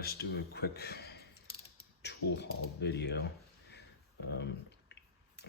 let's do a quick tool haul video.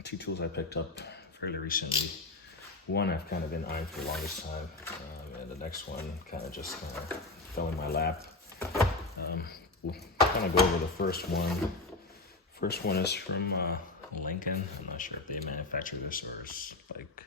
Two tools I picked up fairly recently. One I've kind of been eyeing for the longest time, and the next one kind of fell in my lap. We'll kind of go over the first one. First one is from Lincoln. I'm not sure if they manufacture this or it's like,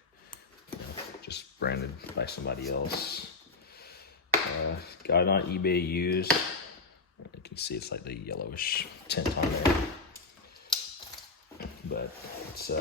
just branded by somebody else. Got it on eBay used. You can see it's like the yellowish tint on there. But it's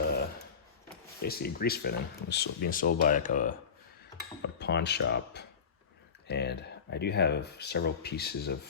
basically a grease fitting. It's being sold by like a pawn shop. And I do have several pieces of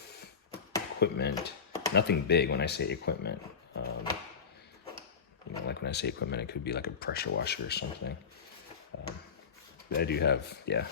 equipment. Nothing big when I say equipment. Like when I say equipment, it could be like a pressure washer or something. I do have, yeah.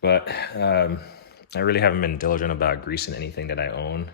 But I really haven't been diligent about greasing anything that I own,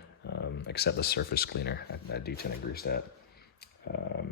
except the surface cleaner. I do tend to grease that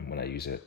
when I use it.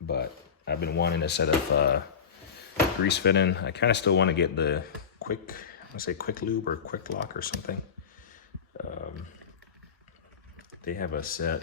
But I've been wanting a set of grease fitting. I kind of still want to get the quick lube or quick lock or something. They have a set,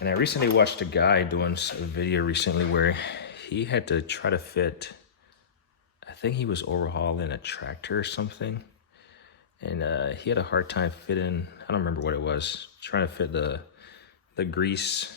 and I recently watched a guy doing a video recently where he had to try to fit, I think he was overhauling a tractor or something, and he had a hard time fitting, I don't remember what it was, trying to fit the grease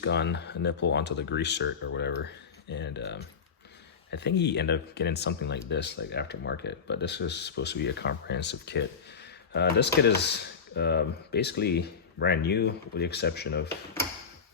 gun nipple onto the grease cert or whatever. And I think he ended up getting something like this, like aftermarket, but this is supposed to be a comprehensive kit. This kit is basically brand new, with the exception of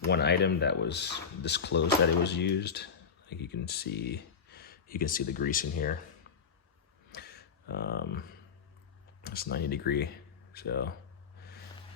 one item that was disclosed that it was used. Like you can see the grease in here. It's 90 degree, so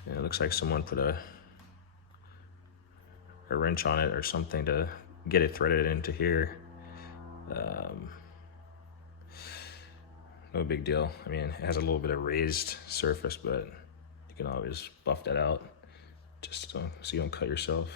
yeah, it looks like someone put a wrench on it or something to get it threaded into here. No big deal. I mean, it has a little bit of raised surface, but you can always buff that out just so you don't cut yourself.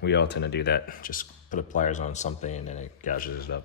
We all tend to do that. Just put the pliers on something and then it gouges it up.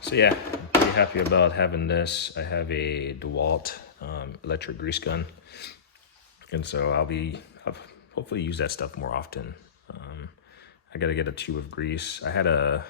So yeah, I'm pretty happy about having this. I have a DeWalt electric grease gun, and so I'll hopefully use that stuff more often. I gotta get a tube of grease. I had it's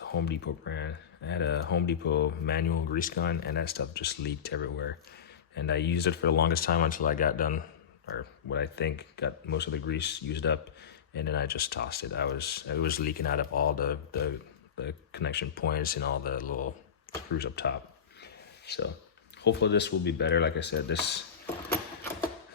a Home Depot brand. I had a Home Depot manual grease gun, and that stuff just leaked everywhere. And I used it for the longest time until I got done, or what I think got most of the grease used up, and then I just tossed it. It was leaking out of all the connection points and all the little screws up top. So hopefully this will be better. Like I said, this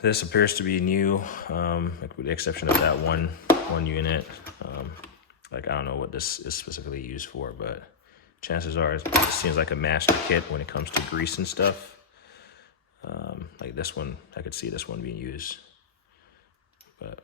appears to be new, with the exception of that one unit. Like I don't know what this is specifically used for, but chances are it seems like a master kit when it comes to grease and stuff. Like this one, I could see this one being used. But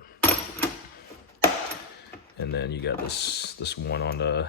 and then you got this one on the,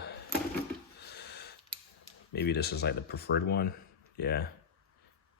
maybe this is like the preferred one. Yeah,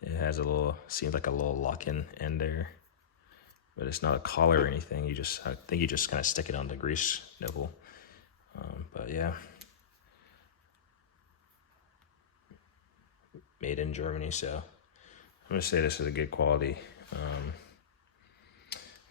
it has seems like a little lock-in end there, but it's not a collar or anything. I think you just kind of stick it on the grease nipple. But yeah, made in Germany, so I'm gonna say this is a good quality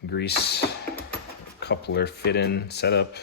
grease coupler fit-in setup.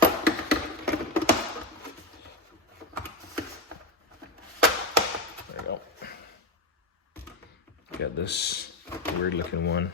There we go. Got this weird looking one.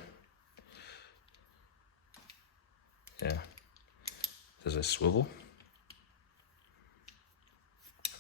Yeah. Does it swivel?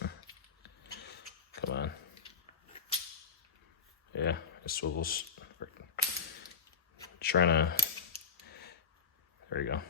Come on. Yeah, it swivels. There you go.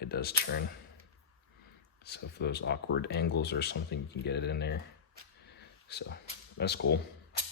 It does turn. So for those awkward angles or something, you can get it in there. So that's cool. I'm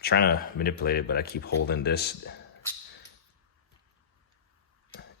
trying to manipulate it, but I keep holding this.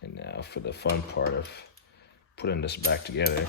And now for the fun part of putting this back together.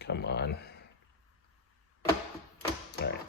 Come on. All right,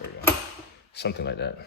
there we go. Something like that.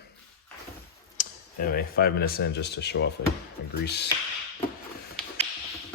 Anyway, 5 minutes in just to show off a grease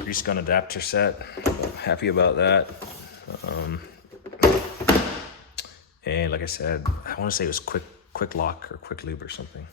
grease gun adapter set. Happy about that. And like I said, I want to say it was quick lock or quick lube or something.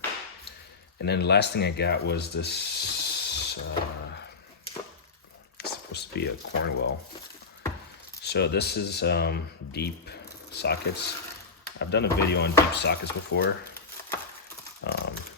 And then the last thing I got was this, it's supposed to be a Cornwell. So this is deep sockets. I've done a video on deep sockets before.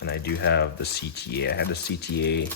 And I do have the CTA. I had the CTA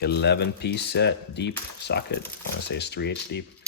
11-piece set deep socket. I want to say it's 3/8 deep.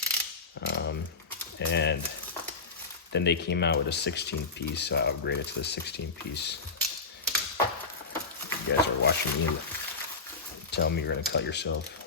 And then they came out with a 16-piece, so I upgraded to the 16-piece. You guys are watching me tell me you're gonna cut yourself.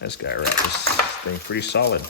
This guy wrapped this thing pretty solid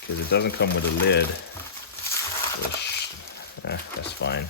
because it doesn't come with a lid, which that's fine.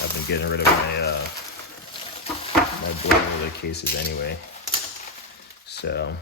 I've been getting rid of my blow lid cases anyway. So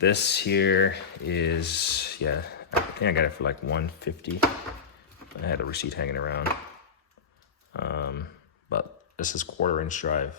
this here is, yeah, I think I got it for like $150. I had a receipt hanging around. But this is 1/4-inch drive.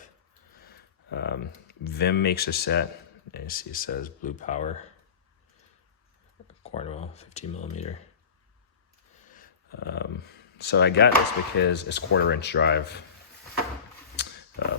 Vim makes a set, and you see it says Blue Power, Cornwell, 15mm. So I got this because it's 1/4-inch drive.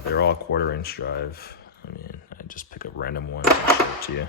They're all 1/4-inch drive. I mean, I just pick up random ones and show it to you.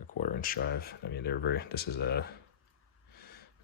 A 1/4-inch drive. I mean, they're very. This is a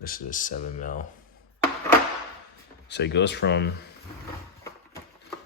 7mm. So it goes from.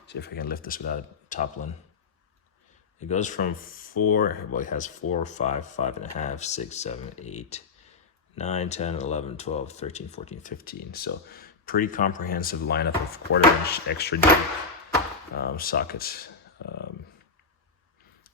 See if I can lift this without toppling. It goes from 4. Well, it has 4, 5, 5.5, 6, 7, 8, 9, 10, 11, 12, 13, 14, 15. So pretty comprehensive lineup of 1/4-inch extra deep sockets.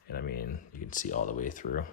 And I mean, you can see all the way through.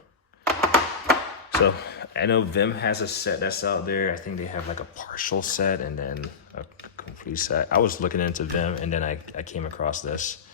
So I know Vim has a set that's out there. I think they have like a partial set and then a complete set. I was looking into Vim and then I came across this,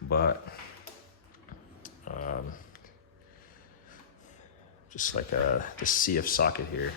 but just like the CF socket here.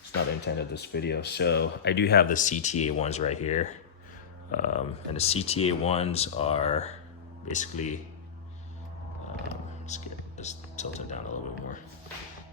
It's not the intent of this video. So I do have the CTA ones right here. And the CTA ones are basically, let's get this tilted down a little bit more.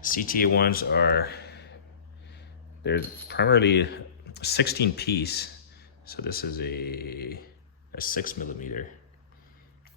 CTA ones are, they're primarily 16-piece. So this is a 6mm.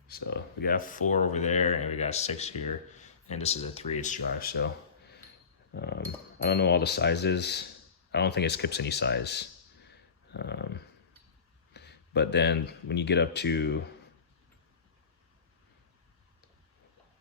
So we got 4 over there and we got 6 here. And this is a 3/8 drive. So I don't know all the sizes. I don't think it skips any size. But then when you get up to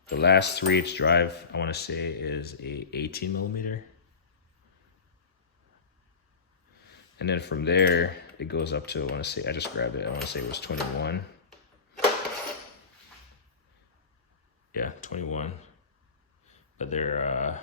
the last 3/8 drive, I want to say is a 18mm. And then from there, it goes up to, I want to say, I just grabbed it. I want to say it was 21. Yeah, 21. But they're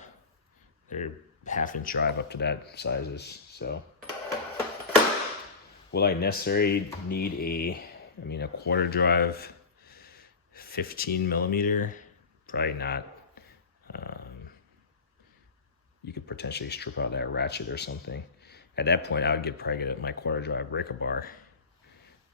1/2-inch drive up to that sizes. So will I necessarily need a 1/4 drive 15mm? Probably not. You could potentially strip out that ratchet or something. At that point, I would probably get my 1/4 drive breaker bar.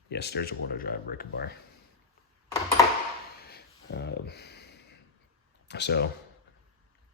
Yes, there's a 1/4 drive breaker bar. So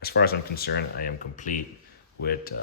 as far as I'm concerned, I am complete with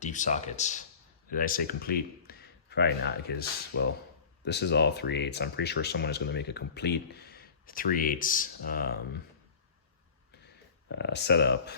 deep sockets. Did I say complete? Probably not, because, well, this is all 3/8. I'm pretty sure someone is going to make a complete 3/8 setup.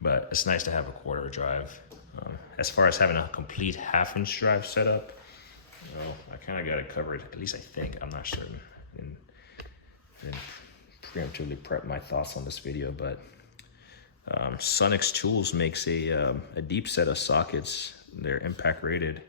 But it's nice to have a 1/4 drive. As far as having a complete 1/2-inch drive setup, well, I kind of got it covered. At least I think. I'm not certain. And preemptively prep my thoughts on this video, but Sonix Tools makes a deep set of sockets. They're impact rated,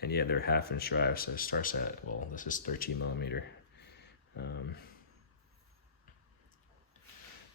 and yeah, they're 1/2-inch drive. So it starts at, well, this is 13mm.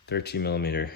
13mm.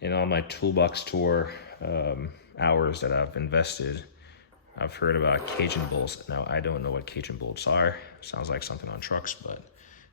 In all my toolbox tour hours that I've invested, I've heard about Cajun bolts. Now, I don't know what Cajun bolts are. Sounds like something on trucks, but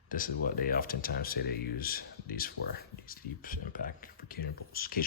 this is what they oftentimes say they use these for, these deep impact for Cajun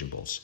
bolts.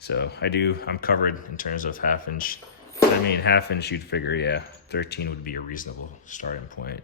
So I'm covered in terms of 1/2 inch. I mean, 1/2 inch, you'd figure, yeah, 13 would be a reasonable starting point.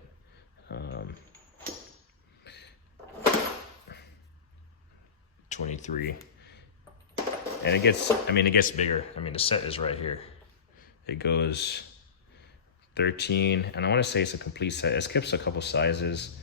23. And it gets bigger. I mean, the set is right here. It goes 13, and I want to say it's a complete set. It skips a couple sizes,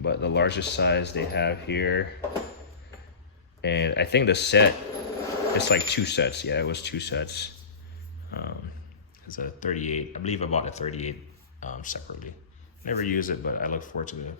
but the largest size they have here, and I think the set, it's like 2 sets. Yeah, it was 2 sets. It's a 38. I believe I bought a 38 separately. Never use it, but I look forward to the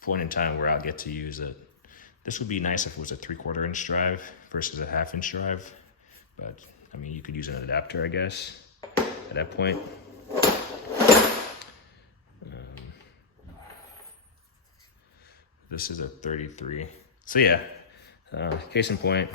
point in time where I'll get to use it. This would be nice if it was a 3/4 inch drive versus a 1/2 inch drive, but I mean, you could use an adapter, I guess, at that point. This is a 33. So yeah, case in point,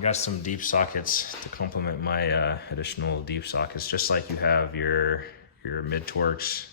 got some deep sockets to complement my additional deep sockets, just like you have your mid Torx,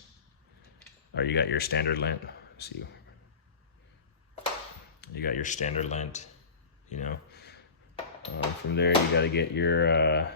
or you got your standard length. Let's see, you got your standard length, you know. From there, you got to get your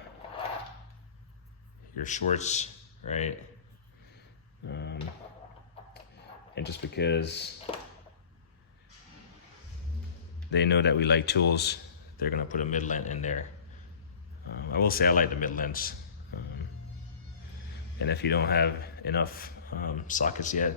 shorts, right? And just because they know that we like tools, they're gonna put a mid length in there. I will say I like the mid lengths. And if you don't have enough sockets yet,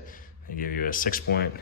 they give you a 6-point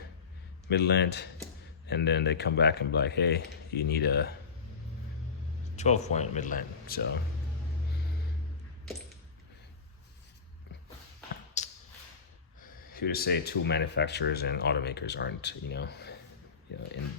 mid length, and then they come back and be like, hey, you need a 12-point mid length. So who to say tool manufacturers and automakers aren't, you know, in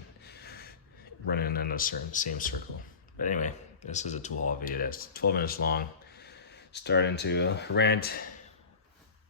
running in a certain same circle. But anyway, this is a tool haul video that's 12 minutes long, starting to rant,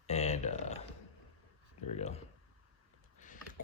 and there we go.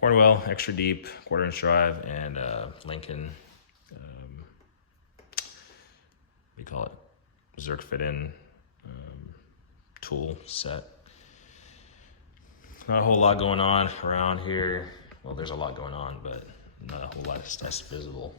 Cornwell, extra deep, 1/4 inch drive, and Lincoln, we call it Zerk fit in tool set. Not a whole lot going on around here. Well, there's a lot going on, but not a whole lot that's visible.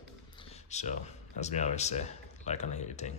So, as me always say, like on a hate thing.